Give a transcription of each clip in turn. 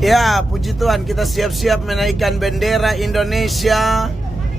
Ya, puji Tuhan, kita siap-siap menaikkan bendera Indonesia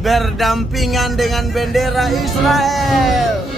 berdampingan dengan bendera Israel.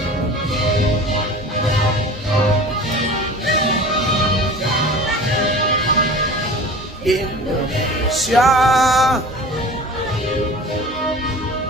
Indonesia,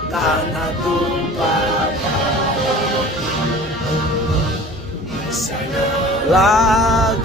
tanah tumpah darah, sanalah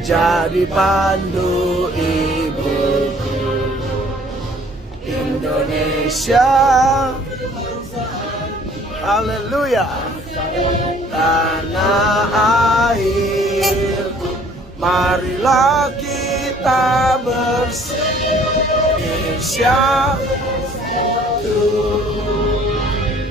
jadi pandu ibuku. Indonesia, haleluya, tanah airku, marilah kita bersatu. Indonesia,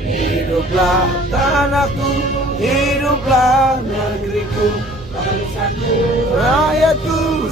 hiduplah tanahku, hiduplah negeriku, rakyatku.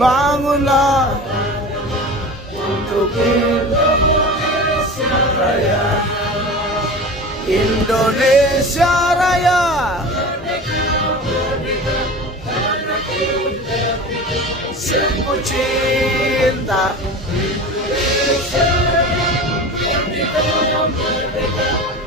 Bangunlah untuk Indonesia Raya. Indonesia Raya, semua cinta.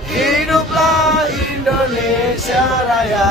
Hiduplah Indonesia Raya.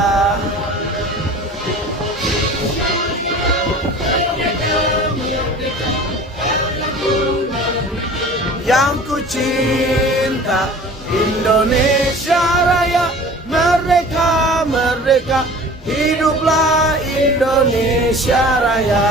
Yang ku cinta, Indonesia Raya, merdeka, merdeka. Hiduplah Indonesia Raya.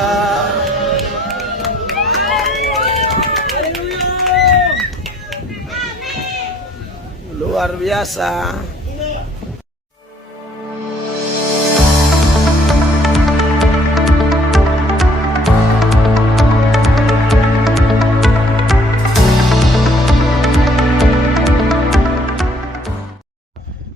Luar biasa.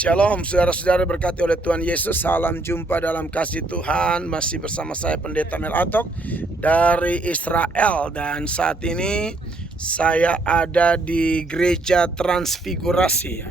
Shalom saudara-saudara, berkati oleh Tuhan Yesus. Salam jumpa dalam kasih Tuhan. Masih bersama saya Pendeta Mel Atok dari Israel. Dan saat ini saya ada di Gereja Transfigurasi.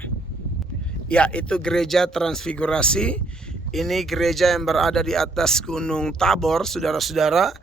Ya, itu Gereja Transfigurasi. Ini gereja yang berada di atas Gunung Tabor, saudara-saudara.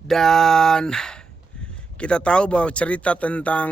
Dan kita tahu bahwa cerita tentang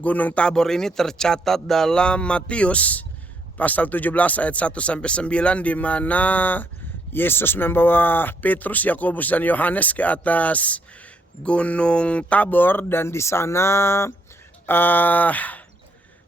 Gunung Tabor ini tercatat dalam Matius pasal 17 ayat 1 sampai 9, di mana Yesus membawa Petrus, Yakobus dan Yohanes ke atas Gunung Tabor, dan di sana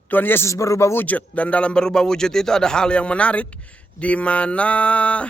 Tuhan Yesus berubah wujud. Dan dalam berubah wujud itu ada hal yang menarik, di mana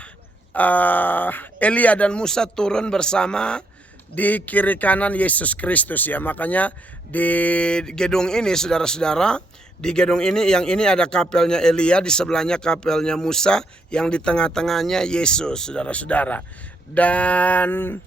Elia dan Musa turun bersama di kiri kanan Yesus Kristus, ya. Makanya di gedung ini, saudara-saudara, di gedung ini, yang ini ada kapelnya Elia, di sebelahnya kapelnya Musa, yang di tengah-tengahnya Yesus, saudara-saudara. Dan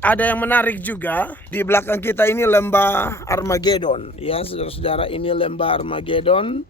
ada yang menarik juga, di belakang kita ini lembah Armageddon, ya saudara-saudara. Ini lembah Armageddon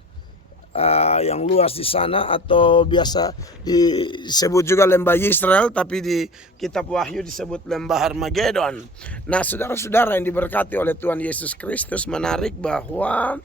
yang luas di sana, atau biasa disebut juga lembah Israel, tapi di kitab Wahyu disebut lembah Armageddon. Nah, saudara-saudara yang diberkati oleh Tuhan Yesus Kristus, menarik bahwa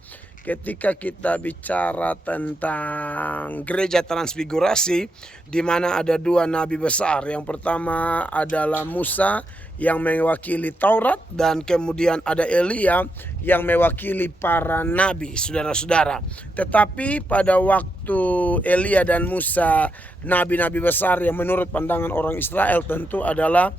ketika kita bicara tentang Gereja Transfigurasi, di mana ada dua nabi besar. Yang pertama adalah Musa yang mewakili Taurat, dan kemudian ada Elia yang mewakili para nabi, saudara-saudara. Tetapi pada waktu Elia dan Musa, nabi-nabi besar yang menurut pandangan orang Israel tentu adalah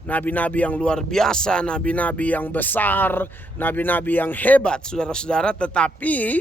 nabi-nabi yang luar biasa, nabi-nabi yang besar, nabi-nabi yang hebat, saudara-saudara. Tetapi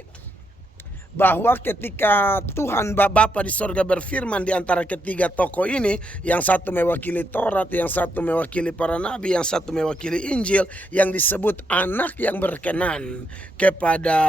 bahwa ketika Tuhan Bapa di sorga berfirman di antara ketiga tokoh ini, yang satu mewakili Taurat, yang satu mewakili para nabi, yang satu mewakili Injil, yang disebut anak yang berkenan kepada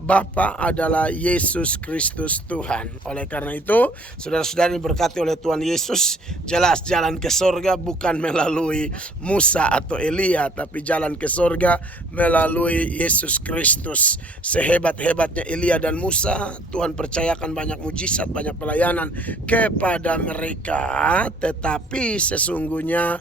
Bapa adalah Yesus Kristus Tuhan. Oleh karena itu, saudara-saudara yang berkati oleh Tuhan Yesus, jelas jalan ke sorga bukan melalui Musa atau Elia, tapi jalan ke sorga melalui Yesus Kristus. Sehebat-hebatnya Elia dan Musa, Tuhan percayakan banyak mujizat, banyak pelayanan kepada mereka, tetapi sesungguhnya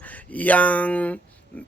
yang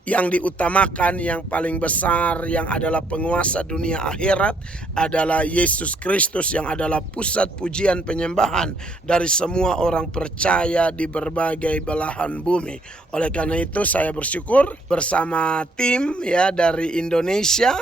yang diutamakan, yang paling besar, yang adalah penguasa dunia akhirat adalah Yesus Kristus, yang adalah pusat pujian penyembahan dari semua orang percaya di berbagai belahan bumi. Oleh karena itu saya bersyukur bersama tim ya dari Indonesia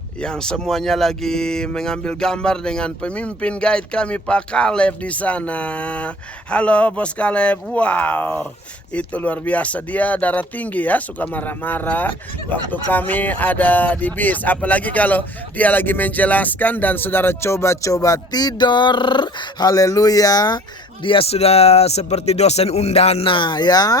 yang semuanya lagi mengambil gambar dengan pemimpin guide kami Pak Kaleb di sana. Halo Bos Kaleb, wow, itu luar biasa. Dia darah tinggi ya, suka marah-marah waktu kami ada di bis. Apalagi kalau dia lagi menjelaskan dan saudara coba-coba tidur. Haleluya. Dia sudah seperti dosen undana ya,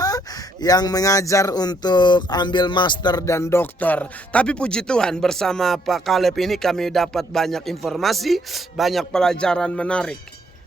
yang mengajar untuk ambil master dan doktor. Tapi puji Tuhan bersama Pak Kaleb ini kami dapat banyak informasi, banyak pelajaran menarik.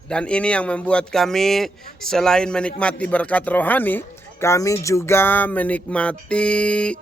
Dan ini yang membuat kami selain menikmati berkat rohani, kami juga menikmati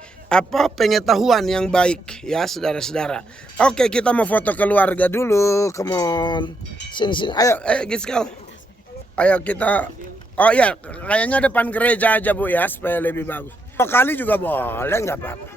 pengetahuan yang baik ya saudara-saudara. Oke, kita mau foto keluarga dulu. Come on. Sini. Ayo Giskal. Ayo kita, oh ya kayaknya depan gereja aja Bu ya supaya lebih bagus. 2 kali juga boleh, nggak apa-apa.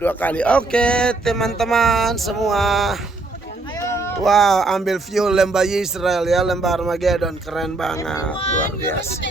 2 kali, oke teman-teman semua. Wow, ambil view lembah Israel ya, lembah Armageddon, keren banget, luar biasa.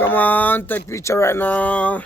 Come on, take picture right now.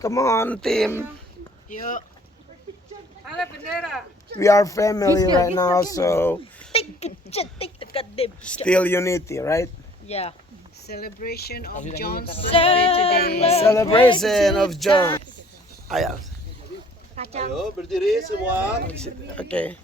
Come on team. Yuk. We are family right now, so still unity, right? Yeah. Celebration of John's birthday today. Celebration of John. Ayo. Ayo berdiri semua. Oke.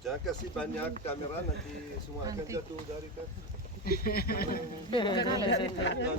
Jangan kasih banyak kamera, nanti semua akan jatuh dari kaki.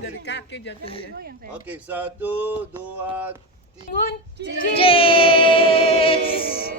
Dari kaki jatuhnya. Oke, 1, 2, 3.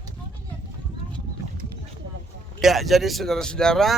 Ya, jadi saudara-saudara,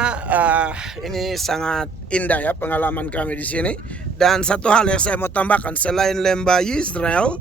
ini sangat indah ya pengalaman kami di sini. Dan satu hal yang saya mau tambahkan, selain lembah Israel,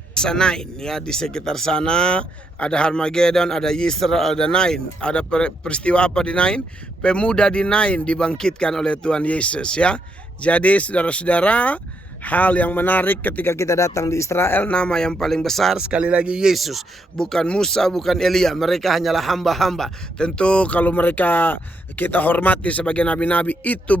Nain ya di sekitar sana ada Armageddon, ada Israel, ada Nain. Ada peristiwa apa di Nain? Pemuda di Nain dibangkitkan oleh Tuhan Yesus ya. Jadi saudara-saudara, hal yang menarik ketika kita datang di Israel, nama yang paling besar sekali lagi Yesus. Bukan Musa, bukan Elia. Mereka hanyalah hamba-hamba. Tentu kalau mereka kita hormati sebagai nabi-nabi itu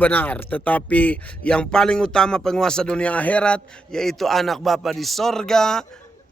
benar. Tetapi yang paling utama penguasa dunia akhirat yaitu anak Bapa di sorga,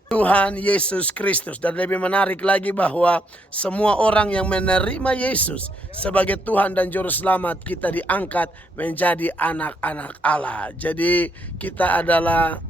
Tuhan Yesus Kristus. Dan lebih menarik lagi bahwa semua orang yang menerima Yesus sebagai Tuhan dan Juru Selamat, kita diangkat menjadi anak-anak Allah. Jadi kita adalah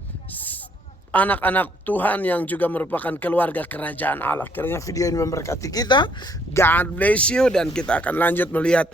anak-anak Tuhan yang juga merupakan keluarga kerajaan Allah. Kiranya video ini memberkati kita. God bless you. Dan kita akan lanjut melihat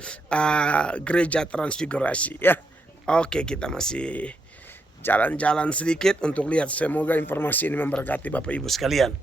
gereja Transfigurasi ya. Oke, kita masih jalan-jalan sedikit untuk lihat. Semoga informasi ini memberkati Bapak Ibu sekalian.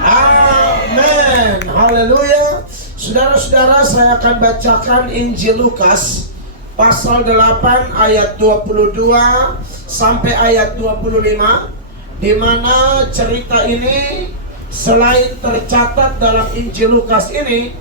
Amin. Haleluya. Saudara-saudara, saya akan bacakan Injil Lukas pasal 8 ayat 22 sampai ayat 25, di mana cerita ini selain tercatat dalam Injil Lukas ini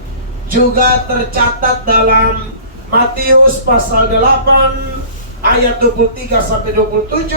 juga tercatat dalam Matius pasal 8 ayat 23 sampai 27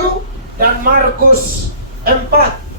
dan Markus 4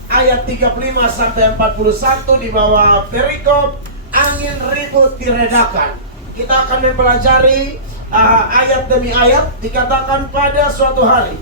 ayat 35 sampai 41 di bawah perikop angin ribut diredakan. Kita akan mempelajari ayat demi ayat. Dikatakan pada suatu hari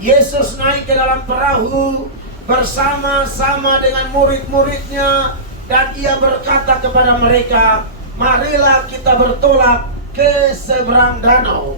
Yesus naik ke dalam perahu bersama-sama dengan murid-muridnya dan ia berkata kepada mereka, marilah kita bertolak ke seberang danau.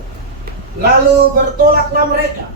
Lalu bertolaklah mereka,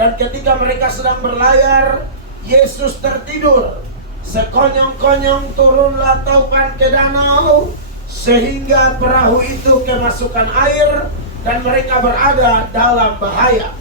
dan ketika mereka sedang berlayar, Yesus tertidur. Sekonyong-konyong turunlah taupan ke danau, sehingga perahu itu kemasukan air, dan mereka berada dalam bahaya.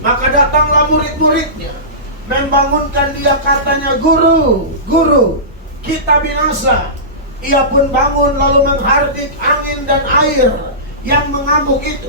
Maka datanglah murid-muridnya, membangunkan dia, katanya, Guru, Guru, kita binasa. Ia pun bangun lalu menghardik angin dan air yang mengamuk itu.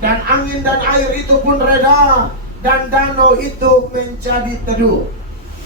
Dan angin dan air itu pun reda, dan danau itu menjadi teduh.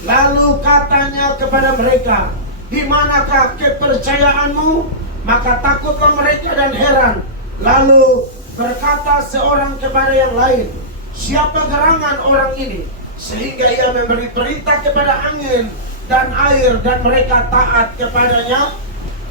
Lalu katanya kepada mereka, di manakah kepercayaanmu? Maka takutlah mereka dan heran. Lalu berkata seorang kepada yang lain, siapa gerangan orang ini, sehingga ia memberi perintah kepada angin dan air dan mereka taat kepadanya.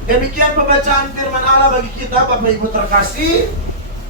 Demikian pembacaan firman Allah bagi kita, Bapak Ibu terkasih.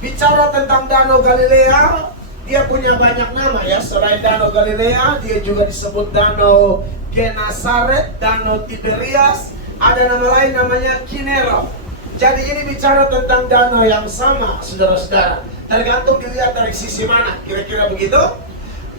Bicara tentang Danau Galilea, dia punya banyak nama ya. Selain Danau Galilea, dia juga disebut Danau Genesaret, Danau Tiberias, ada nama lain namanya Kinero. Jadi ini bicara tentang danau yang sama, saudara-saudara. Tergantung dilihat dari sisi mana, kira-kira begitu.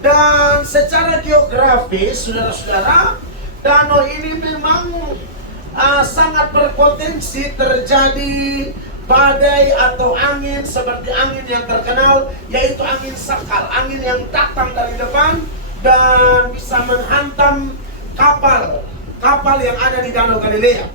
Dan secara geografis, saudara-saudara, danau ini memang sangat berpotensi terjadi badai atau angin seperti angin yang terkenal, yaitu angin sakal, angin yang datang dari depan dan bisa menghantam kapal yang ada di Danau Galilea.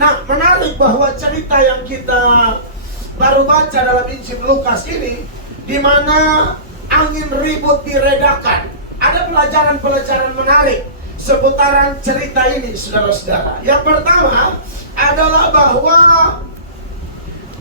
Nah, menarik bahwa cerita yang kita baru baca dalam Injil Lukas ini, di mana angin ribut diredakan. Ada pelajaran-pelajaran menarik seputaran cerita ini, saudara-saudara. Yang pertama adalah bahwa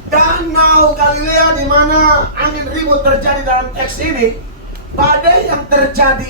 Danau Galilea, di mana angin ribut terjadi dalam teks ini, badai yang terjadi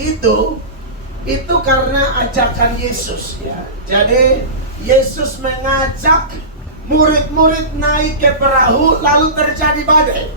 itu karena ajakan Yesus ya. Jadi Yesus mengajak murid-murid naik ke perahu, lalu terjadi badai.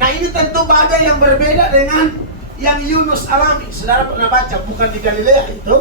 Nah, ini tentu badai yang berbeda dengan yang Yunus alami. Saudara pernah baca, bukan di Galilea itu.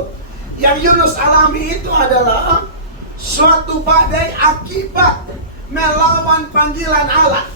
Yang Yunus alami itu adalah suatu badai akibat melawan panggilan Allah.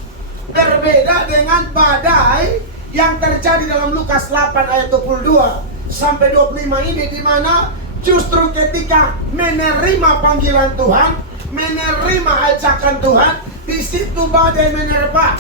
Berbeda dengan badai yang terjadi dalam Lukas 8 ayat 22 sampai 25 ini, di mana justru ketika menerima panggilan Tuhan, menerima ajakan Tuhan, di situ badai menerpa.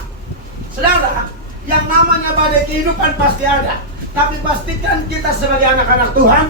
Saudara, yang namanya badai kehidupan pasti ada. Tapi pastikan kita sebagai anak-anak Tuhan,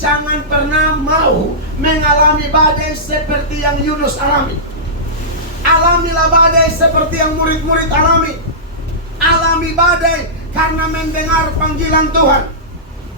jangan pernah mau mengalami badai seperti yang Yunus alami. Alamilah badai seperti yang murid-murid alami. Alami badai karena mendengar panggilan Tuhan.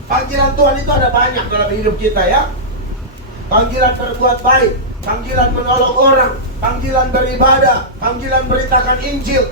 Panggilan Tuhan itu ada banyak dalam hidup kita ya. Panggilan berbuat baik, panggilan menolong orang, panggilan beribadah, panggilan beritakan Injil.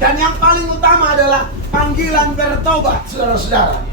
Dan yang paling utama adalah panggilan bertobat, saudara-saudara.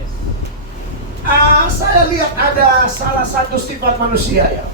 Saya lihat ada salah satu sifat manusia ya,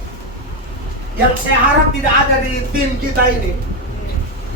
yang saya harap tidak ada di tim kita ini.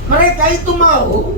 Mereka itu mau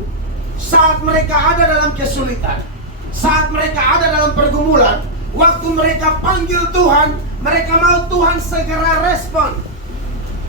saat mereka ada dalam kesulitan, saat mereka ada dalam pergumulan, waktu mereka panggil Tuhan, mereka mau Tuhan segera respon.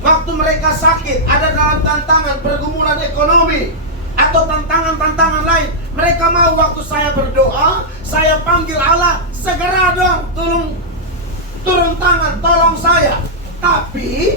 Waktu mereka sakit, ada dalam tantangan, pergumulan ekonomi, atau tantangan-tantangan lain, mereka mau waktu saya berdoa, saya panggil Allah, segera dong, turun tangan, tolong saya. Tapi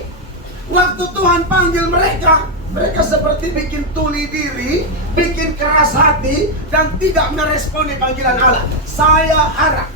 waktu Tuhan panggil mereka, mereka seperti bikin tuli diri, bikin keras hati, dan tidak meresponi panggilan Allah. Saya harap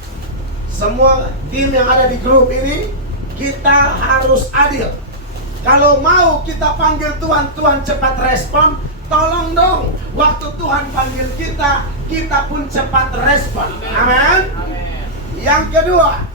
semua tim yang ada di grup ini, kita harus adil. Kalau mau kita panggil Tuhan, Tuhan cepat respon. Tolong dong, waktu Tuhan panggil kita, kita pun cepat respon. Amin. Yang kedua,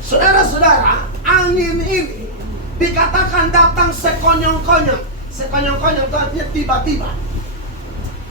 saudara-saudara, angin ini dikatakan datang sekonyong-konyong. Sekonyong-konyong itu artinya tiba-tiba.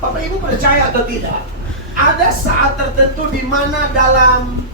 Bapak Ibu percaya atau tidak? Ada saat tertentu di mana dalam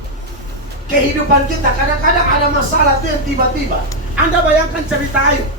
kehidupan kita kadang-kadang ada masalah itu yang tiba-tiba. Anda bayangkan cerita Ayub.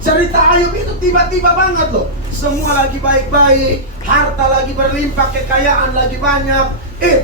Cerita Ayub itu tiba-tiba banget loh. Semua lagi baik-baik, harta lagi berlimpah, kekayaan lagi banyak.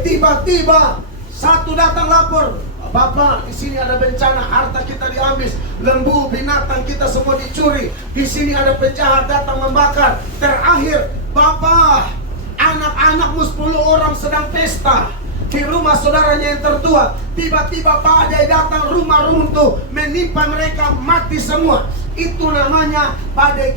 Tiba-tiba satu datang lapor, Bapak, di sini ada bencana, harta kita diambil, lembu, binatang kita semua dicuri. Di sini ada penjahat datang membakar. Terakhir, Bapak, anak-anakmu 10 orang sedang pesta di rumah saudaranya yang tertua. Tiba-tiba badai datang, rumah runtuh, menimpa mereka, mati semua. Itu namanya badai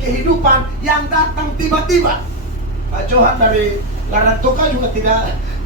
kehidupan yang datang tiba-tiba. Pak Johan dari Larantuka juga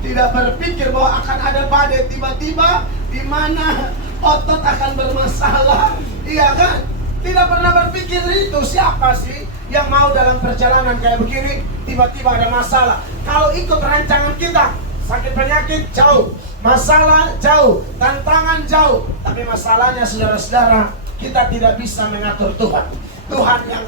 tidak berpikir bahwa akan ada badai tiba-tiba di mana otot akan bermasalah. Iya kan? Tidak pernah berpikir itu. Siapa sih yang mau dalam perjalanan kayak begini tiba-tiba ada masalah? Kalau ikut rancangan kita, sakit penyakit jauh, masalah jauh, tantangan jauh. Tapi masalahnya saudara-saudara, kita tidak bisa mengatur Tuhan. Tuhan yang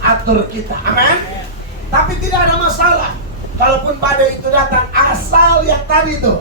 atur kita. Amin. Tapi tidak ada masalah. kalaupun badai itu datang, asal yang tadi itu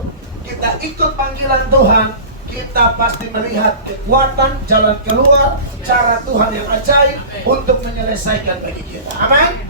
kita ikut panggilan Tuhan, kita pasti melihat kekuatan, jalan keluar, cara Tuhan yang ajaib untuk menyelesaikan bagi kita. Amin.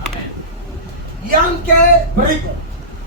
Yang berikut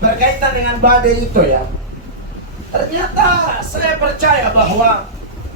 berkaitan dengan badai itu ya. Ternyata saya percaya bahwa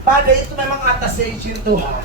badai itu memang atas izin Tuhan.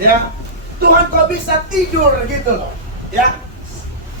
Ya, Tuhan kok bisa tidur gitu loh. Ya,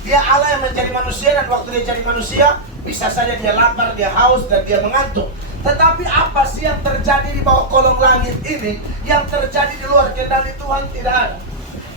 Dia Allah yang menjadi manusia, dan waktu Dia jadi manusia bisa saja Dia lapar, Dia haus, dan Dia mengantuk. Tetapi apa sih yang terjadi di bawah kolong langit ini? Yang terjadi di luar kendali Tuhan tidak ada.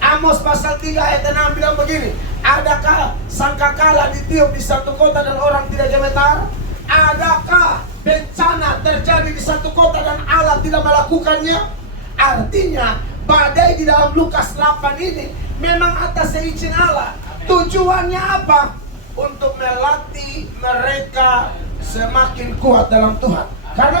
Amos pasal 3 ayat 6 bilang begini, adakah sangkakala ditiup di satu kota dan orang tidak gemetar? Adakah bencana terjadi di satu kota dan Allah tidak melakukannya? Artinya badai di dalam Lukas 8 ini memang atas izin Allah. Tujuannya apa? Untuk melatih mereka semakin kuat dalam Tuhan. Karena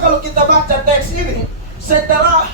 kalau kita baca teks ini, setelah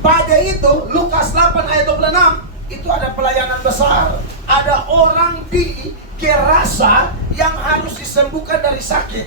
badai itu, Lukas 8 ayat 26, itu ada pelayanan besar. Ada orang di Gerasa yang harus disembuhkan dari sakit.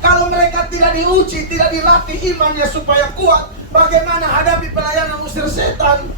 Kalau mereka tidak diuji, tidak dilatih imannya supaya kuat, bagaimana hadapi pelayanan usir setan?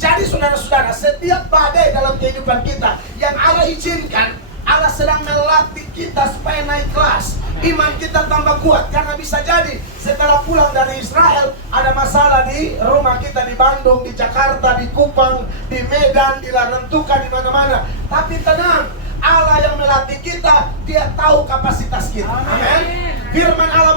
Jadi saudara-saudara, setiap badai dalam kehidupan kita yang Allah izinkan, Allah sedang melatih kita supaya naik kelas. Iman kita tambah kuat. Karena bisa jadi setelah pulang dari Israel, ada masalah di rumah kita, di Bandung, di Jakarta, di Kupang, di Medan, di Larantuka, di mana-mana. Tapi tenang, Allah yang melatih kita, Dia tahu kapasitas kita. Amin. Firman Allah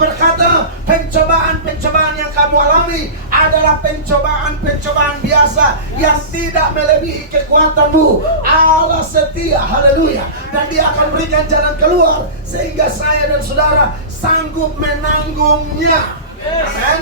berkata, pencobaan-pencobaan yang kamu alami adalah pencobaan-pencobaan biasa yang tidak melebihi kekuatanmu. Allah setia, haleluya. Dan Dia akan berikan jalan keluar sehingga saya dan saudara sanggup menanggungnya. Amin.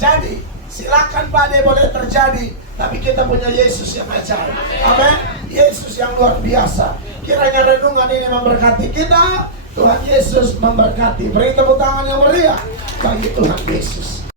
Jadi silakan badai boleh terjadi, tapi kita punya Yesus yang ajaib. Amin. Yesus yang luar biasa. Kiranya renungan ini memberkati kita. Tuhan Yesus memberkati. Beri tepuk tangan yang meriah bagi Tuhan Yesus.